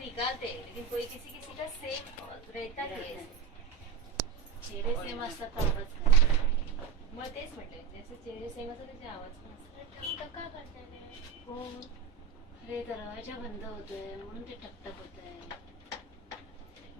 निकालते हैं, लेकिन कोई किसी किसी का सेम रहता नहीं है. चेहरे सेम असतात तर आवाज काय? मग तेच म्हटलं, जसे चेहरे सेम असतात त्याचे आवाज पण असतात. का करताय ते? हो, हे दरवाजा बंद होतोय म्हणून ते टकटक होतंय.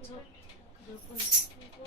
झोप झोपून झोप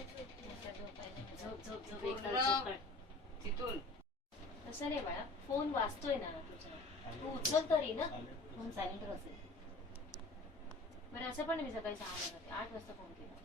झोप झोप एक तास झोप काढ तिथून. असं नाही बाळा, फोन वाजतोय ना तुझा, तू उचल तरी ना. फोन सायलेंटवर असेल. बरं असं पण मी सकाळी 6 वाजता जाते, 8 वाजता फोन केला.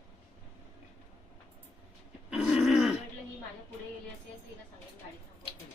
म्हटलं ही माझ्या पुढे गेली असेल तर हिला सांगेल गाडी थांबवून,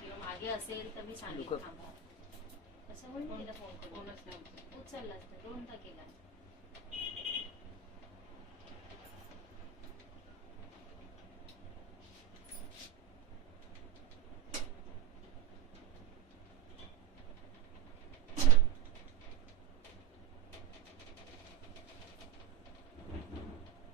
किंवा मागे असेल तर मी सांगेल थांबा असं म्हणून तिला फोन करून उचलला असतं. 2दा केला.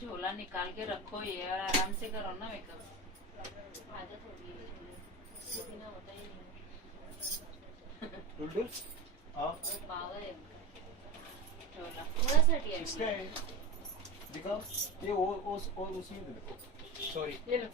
झोला निकाल के रखो ये और आराम से करो ना मेकअप. आदत होगी बिना होता ही नहीं. टुलटुल पावर आहे झोला कोणासाठी आहे? किसका है दिखाओ. ये वो उसमें दे दो. सॉरी. ये लो.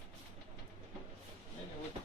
नहीं नहीं वो ते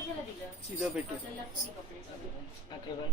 कशाला दिलं? सीधा बैठे. आपल्याला लागतं कपडे सगळे. अकेला.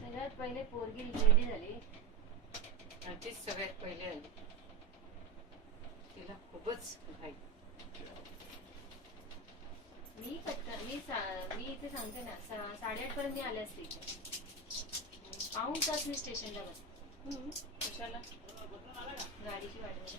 सगळ्यात पहिले पोरगी रेडी झाली. तीच सगळ्यात पहिले आली. तिला खूपच घाई. मी इथे सांगते ना 8:30 पर्यंत मी आले असते इथे. पाऊण तास मी स्टेशनला बसते. कशाला? गाडीची वाट बघत.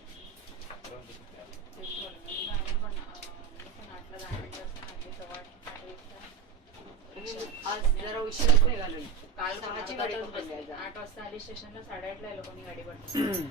आज जरा उशीरच निघालो. काल 6ची गाडी पकडली. 8 वाजता आली स्टेशनला, 8:30 ला लोकांनी गाडी पकडली.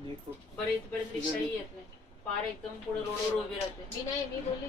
देखो. बरं इथपर्यंत रिक्षाही येत नाही. पार एकदम पुढे रोडवर उभी राहते. मी बोलली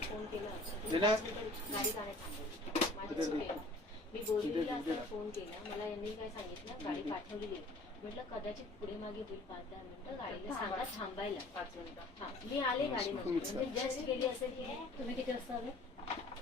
फोन केला गाडी जाण्यात थांबवली. माझी चूक आहे. मी बोललेली असताना फोन केला. मला यांनी काय सांगितलं, गाडी पाठवली आहे. म्हटलं कदाचित पुढे मागे होईल 5-10 मिनिटं, गाडीला सांगा थांबायला. 5 मिनिटं. हा मी आले गाडीमध्ये, म्हणजे जस्ट गेली असेल की. तुम्ही किती वाजता आले?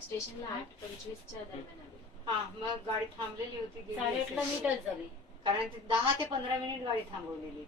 स्टेशनला 8:25च्या दरम्यान आले. हा मग गाडी थांबलेली होती. 8:30ला मी टच झाली. कारण 10 ते 15 मिनिट गाडी थांबवलेली.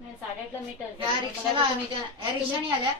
नाही 8:30ला मी टच त्या झाली. रिक्षाला आम्ही त्या रिक्षाने आल्या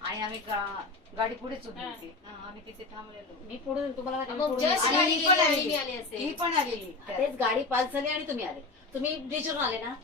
आणि आम्ही गाडी पुढेच उभी होती. आम्ही तिथे थांबलेलो. मी पुढे तुम्हाला मग पुढे just आणि गाडी ही पण गेली आणि आली. मी आली असेल. ही पण आलेली. तेच गाडी पास झाली आणि तुम्ही आले. तुम्ही ब्रिजवरून आले ना.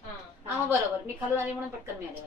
हा मग बरोबर. मी खालून आले म्हणून पटकन मी आले.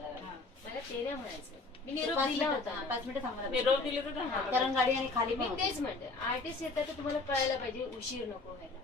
मला ते नाही म्हणायचं. मी निरोप दिला होता. 5 मिनिटं थांबा. निरोप दिले तर थांबा. कारण गाडी आणि खाली मी पण तेच म्हणते, आर्टिस्ट येतात तर तुम्हाला कळायला पाहिजे, उशीर नको व्हायला.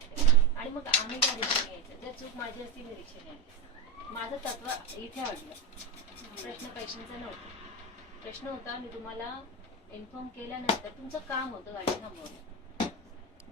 आणि मग आम्ही त्या रिक्षाने यायचं. जर चूक माझी असती मी रिक्षाने आली. माझं तत्व इथे वाटलं. प्रश्न पैशांचा नव्हता. प्रश्न होता मी तुम्हाला इन्फॉर्म केल्यानंतर तुमचं काम होतं गाडी थांबवणं.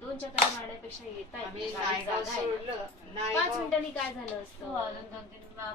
2 चक्रा मारण्यापेक्षा येता आम्ही येईल. नायगाव सोडलं. 5 मिनिटांनी काय झालं असतं.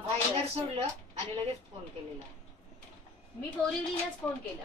भाईंदर सोडलं आणि लगेच फोन केलेला. मी बोरिवलीलाच फोन केला.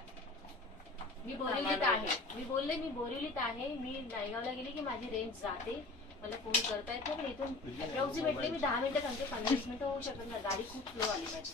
मी बोरिवलीत आहे. मी बोलले मी बोरिवलीत आहे. मी नायगावला गेले की माझी रेंज जाते. मला फोन करता येत नाही. पण इथून अप्रॉक्सिमेटली मी 10 मिनिटं सांगते. 15-20 मिनिटं होऊ शकत नाही. गाडी खूप स्लो आली माझी.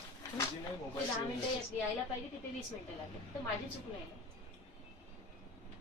10 मिनिटं यायला पाहिजे, तिथे 20 मिनिटं लागली. तर माझी चूक नाही.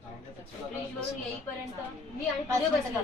ब्रिज वरून येईपर्यंत मी आणि पुढे बसले.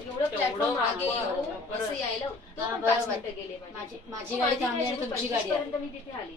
एवढं प्लॅटफॉर्म मागे येऊ असं यायला तो पण 5 मिनिटं गेले माझी गाडी थांबली आणि तुमची गाडी आली. मी तिथे आली.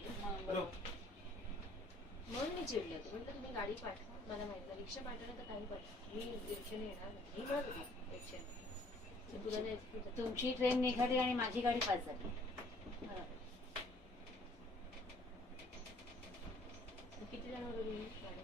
म्हणून मी चिडले होते. म्हटलं तुम्ही गाडी पाठवा. मला माहिती आहे रिक्षा पाठवलं तर काही पाठवा. मी रिक्षाने येणार नाही. मी म्हणत होती रिक्षाने. तुला नाही. तुमची ट्रेन निघाली आणि माझी गाडी पास झाली. किती जण होतो तुम्ही गाडी?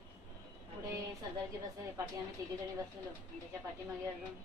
पुढे सरदारजी बसले, पाठी आम्ही 3 जणी बसलेलो. त्याच्या पाठीमागे अजून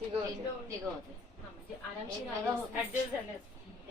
तिघं होते. हा म्हणजे आरामशीर एक जागा होती. ऍडजस्ट झाले.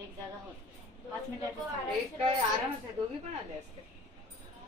एक जागा होती. 5 मिनिटं एक काय आरामच आहे. दोघी पण आले असते.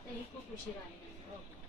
तर ही खूप उशीर आली.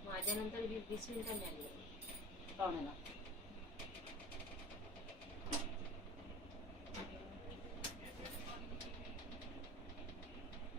माझ्यानंतर 20 मिनिटांनी आली. पाहुण्याला.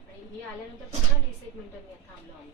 आणि मी आल्यानंतर पुन्हा 20-1 मिनिटं मी थांबलो आम्ही.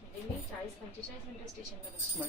म्हणजे मी 40-45 मिनिटं स्टेशनला बसलो.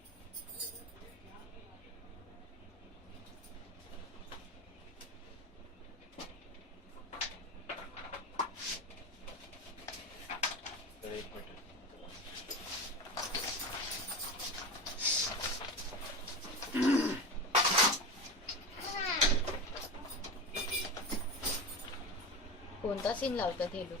कोणता सीन लावतात हे लोक?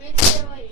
पेज सेवाई